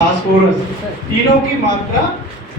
Phosphorus, तीनों की मात्रा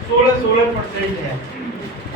16% है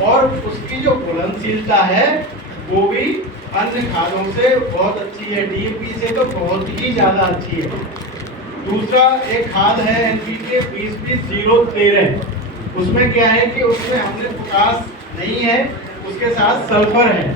और उसकी जो घुलनशीलता है वो भी अन्य खादों से बहुत अच्छी है, डीएपी से तो बहुत ही ज्यादा अच्छी है। दूसरा एक खाद है एनपीके 20-20-0-13। उसमें क्या है कि उसमें हमने पोटास नहीं है, उसके साथ सल्फर है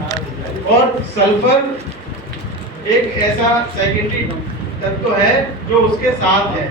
और सल्फर एक ऐसा सेकेंडरी तत्व है जो उसके साथ है,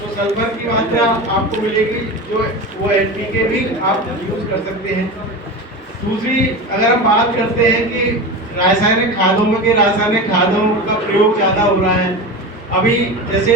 तो सल्फर की मात्रा आपको मिलेगी जो वो एनपीके भी आप यूज कर सकते हैं। दूसरी अगर हम बात करते हैं कि रासायनिक खादों में के रासायनिक खादों का प्रयोग ज़्यादा हो रहा है, अभी जैसे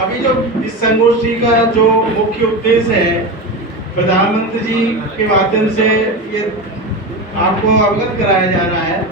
अभी जो इस संगोष्ठी का जो मुख्य उद्देश्य है, प्रधानमंत्री जी के माध्यम से ये आपको अवगत कराया जा रहा है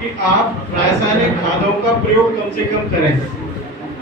कि आप रासायनिक खादों का प्रयोग कम से कम करें।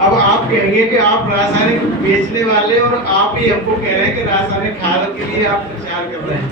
अब आप कहेंगे कि आप रासायनिक बेचने वाले और आप ही हमको कह रहे हैं कि रासायनिक खाद के लिए आप प्रचार कर रहे हैं,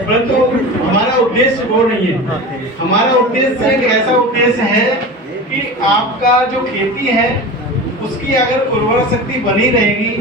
परंतु हमारा उद्देश्य वो नहीं है। हमारा उद्देश्य एक ऐसा उद्देश्य है कि आपका जो खेती है उसकी अगर उर्वरक शक्ति बनी रहेगी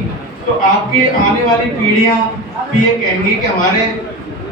तो आपकी आने वाली पीढ़ियां भी ये कहेंगी कि हमारे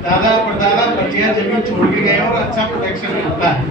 दादा परदादा बच्चियां जमीन छोड़ के गए और अच्छा प्रोटेक्शन मिलता है।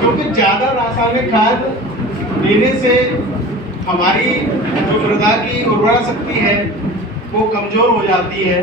क्योंकि ज्यादा रासायनिक खाद देने से हमारी जो मृदा की उर्वरा शक्ति है वो कमजोर हो जाती है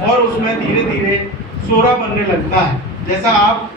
और उसमें धीरे धीरे सोरा बनने लगता है। जैसा आप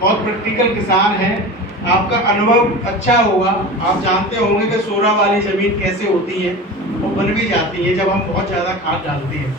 बहुत प्रैक्टिकल किसान हैं, आपका अनुभव अच्छा होगा, आप जानते होंगे कि सोरा वाली जमीन कैसे होती है, वो बन भी जाती है जब हम बहुत ज़्यादा खाद डालते हैं।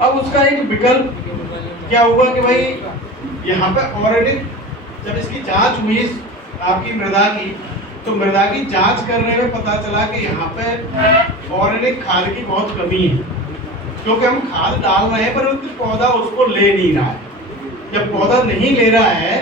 अब उसका एक विकल्प क्या हुआ कि भाई यहाँ पे ऑर्गेनिक जब इसकी जांच हुई आपकी मृदा की, तो मृदा की जांच करने में पता चला कि यहाँ पे ऑर्गेनिक खाद की बहुत कमी है, क्योंकि हम खाद डाल रहे हैं परंतु पौधा उसको ले नहीं रहा है। जब पौधा नहीं ले रहा है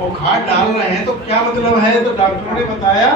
और खाद डाल रहे हैं तो क्या मतलब है, तो डॉक्टरों ने बताया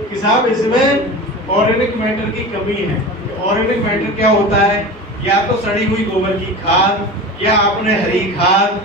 कि साहब इसमें ऑर्गेनिक मैटर की कमी है। ऑर्गेनिक मैटर क्या होता है, या तो सड़ी हुई गोबर की खाद, या आपने हरी खाद,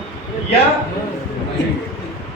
या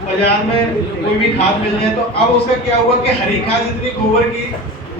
बाजार में कोई भी खाद मिल जाए। तो अब उसका क्या हुआ कि हरी खाद इतनी गोबर की,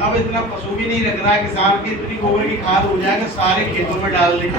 अब इतना पशु भी नहीं रख रहा है किसान की, इतनी गोबर की खाद हो जाएगा सारे खेतों में डाल दें।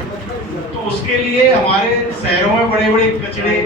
तो उसके लिए हमारे शहरों में बड़े बड़े कचरे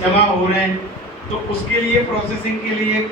जमा हो रहे हैं, तो उसके लिए प्रोसेसिंग के लिए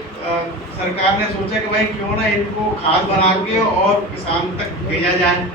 सरकार ने सोचा कि भाई क्यों ना इनको खाद बना के और किसान तक भेजा जाए,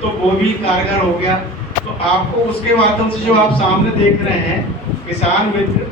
तो वो भी कारगर हो गया। तो आपको उसके माध्यम से जो आप सामने देख रहे हैं किसान मित्र,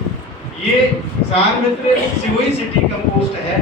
ये किसान मित्र सिवई सिटी कंपोस्ट है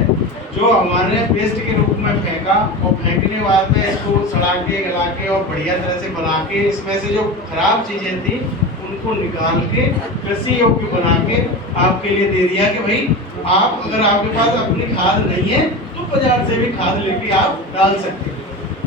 जो हमारे वेस्ट के रूप में फेंका और फेंकने के बाद में इसको सड़ा के गला के और बढ़िया तरह से बना के इसमें से जो खराब चीजें थी उनको निकाल के कृषि योग्य बना के आपके लिए दे दिया कि भाई आप अगर आपके पास अपनी खाद नहीं है तो बाजार से भी खाद लेके आप डाल सकते हैं।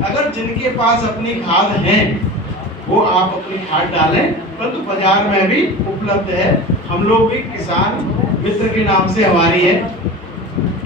अगर जिनके पास अपनी खाद है वो आप अपनी खाद डालें, परंतु बाजार में भी उपलब्ध है। हम लोग भी किसान मित्र के नाम से हमारी है।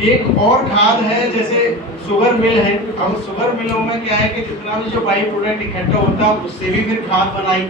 एक और खाद है जैसे शुगर मिल है। अब शुगर मिलों में क्या है कि जितना भी जो बाई प्रोडक्ट इकट्ठा होता है उससे भी फिर खाद बनाई,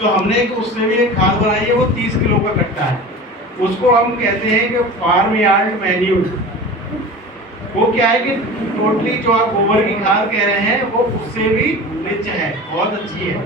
तो हमने उससे भी एक खाद बनाई है, वो 30 किलो का कट्टा है। उसको हम कहते हैं कि फार्म यार्ड मैन्यूर। वो क्या है कि टोटली जो आप गोबर की खाद कह रहे हैं वो उससे भी रिच है, बहुत अच्छी है।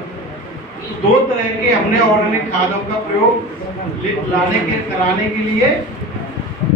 दो तरह के हमने ऑर्गेनिक खादों का प्रयोग कराने के लिए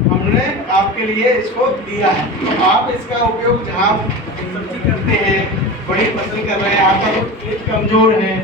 हमने आपके लिए इसको दिया है। तो आप इसका उपयोग जहाँ सब्जी करते हैं, बड़ी फसल कर रहे हैं, आपका तो पेट कमजोर है,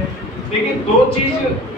लेकिन दो चीज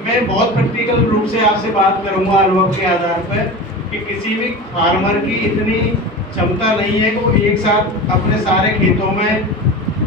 मैं बहुत प्रैक्टिकल रूप से आपसे बात करूंगा अनुभव के आधार पर कि किसी भी फार्मर की इतनी क्षमता नहीं है कि वो एक साथ अपने सारे खेतों में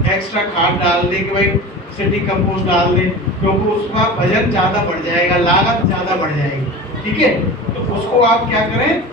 एक्स्ट्रा खाद डाल दे कि भाई सिटी कंपोस्ट डाल दे, क्योंकि उसका वजन ज़्यादा बढ़ जाएगा, लागत ज़्यादा बढ़ जाएगी। ठीक है, तो उसको आप क्या करें,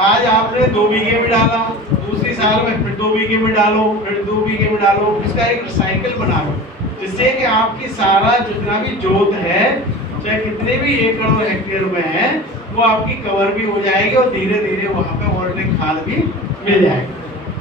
आज आपने 2 बीघे में डाला, दूसरी साल में फिर 2 बीघे में डालो, फिर 2 बीघे में डालो, इसका एक साइकिल बना लो, जिससे कि आपकी सारा जितना भी जोत है, चाहे कितने भी एकड़ और हेक्टेयर में है, वो आपकी कवर भी हो जाएगी और धीरे धीरे वहाँ पे ऑर्गेनिक खाद भी मिल जाएगी।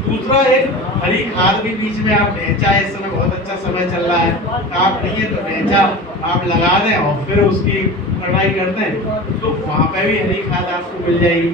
दूसरा एक हरी खाद भी बीच में आप ढेंचा, इस समय बहुत अच्छा समय चल रहा है, आप नहीं है तो ढेंचा आप लगा दें और फिर उसकी कटाई करते हैं तो वहाँ पे भी हरी खाद आपको मिल जाएगी।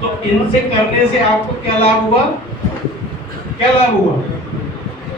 तो इनसे करने से आपको क्या लाभ हुआ, क्या लाभ हुआ?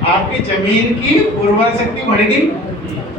आपकी जमीन की उर्वर शक्ति बढ़ेगी।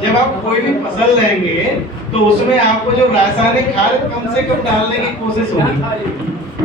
जब आप कोई भी फसल लेंगे तो उसमें आपको जो रासायनिक खाद कम से कम डालने की कोशिश होगी,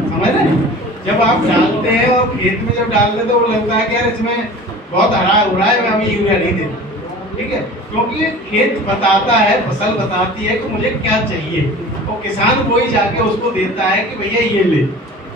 समझ रहे हैं? जब आप डालते हैं और खेत में जब डालते हैं तो वो लगता है कि यार इसमें बहुत हरा हो रहा है, मैं अभी यूरिया नहीं देता, ठीक है? क्योंकि खेत बताता है, फसल बताती है कि मुझे क्या चाहिए, और किसान वही जाके उसको देता है कि भैया ये ले,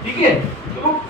ठीक है? तो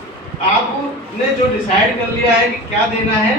आपने जो डिसाइड कर लिया है कि क्या देना है,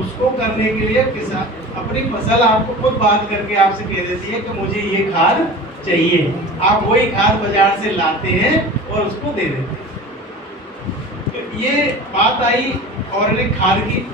उसको करने के लिए किसान अपनी फसल आपको खुद बात करके आपसे कह देती है कि मुझे ये खाद चाहिए, आप वही खाद बाजार से लाते हैं और उसको दे देते हैं। तो ये बात आई ऑर्गेनिक खाद की।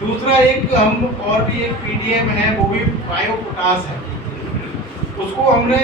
दूसरा एक हम और भी एक पीडीएम है, वो भी बायो पोटास है। उसको हमने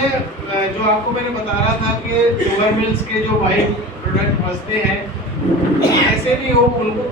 जो आपको मैंने बता रहा था कि शुगर मिल्स के जो बाई प्रोडक्ट बचते हैं, ऐसे भी हो उनको